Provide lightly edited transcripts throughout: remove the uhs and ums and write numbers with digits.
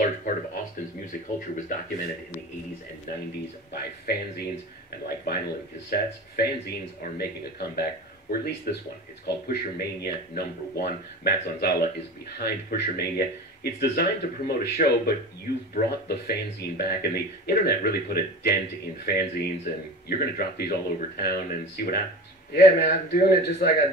large part of Austin's music culture was documented in the 80s and 90s by fanzines, and like vinyl and cassettes, fanzines are making a comeback, or at least this one. It's called Pushermania #1. Matt Sonzala is behind Pushermania. It's designed to promote a show, but you've brought the fanzine back, and the internet really put a dent in fanzines, and you're going to drop these all over town and see what happens. Yeah, man, I'm doing it just like I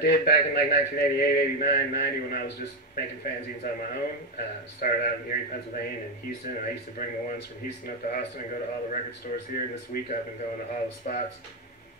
did back in like 1988, 89, 90 when I was just making fanzines on my own. Started out in Erie, Pennsylvania and Houston. I used to bring the ones from Houston up to Austin and go to all the record stores here. And this week I've been going to all the spots.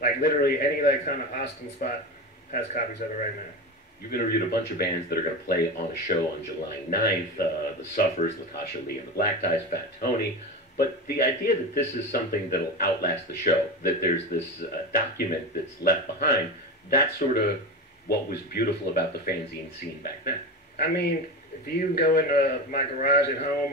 Like literally any like kind of Austin spot has copies of it right now. You've interviewed a bunch of bands that are going to play on a show on July 9th. The Suffers, Latasha and the Black Ties, Fat Tony. But the idea that this is something that'll outlast the show, that there's this document that's left behind, that's sort of what was beautiful about the fanzine scene back then. I mean, if you go into my garage at home,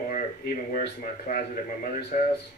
or even worse, my closet at my mother's house,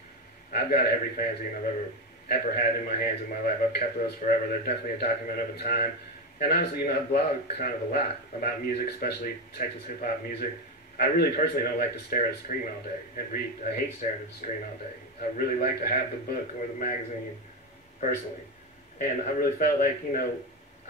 I've got every fanzine I've ever had in my hands in my life. I've kept those forever. They're definitely a document of a time. And honestly, I blog kind of a lot about music, especially Texas hip-hop music. I really personally don't like to stare at a screen all day and read. I hate staring at the screen all day. I really like to have the book or the magazine personally. And I really felt like,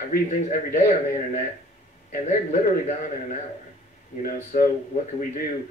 I read things every day on the internet and they're literally gone in an hour. So what could we do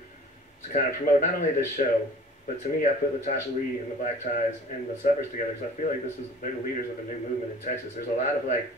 to kind of promote not only this show, but to me I put Latasha and the Black Ties and the Suffers together because I feel like they're the leaders of a new movement in Texas. There's a lot of like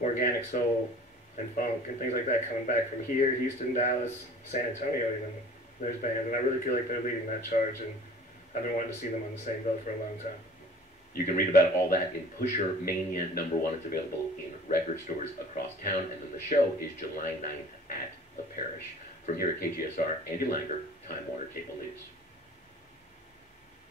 organic soul and funk and things like that coming back from here, Houston, Dallas, San Antonio even. There's bands, and I really feel like they're leading that charge, and I've been wanting to see them on the same boat for a long time. You can read about all that in Pushermania #1. It's available in record stores across town, and then the show is July 9th at the Parish. From here at KGSR, Andy Langer, Time Warner Cable News.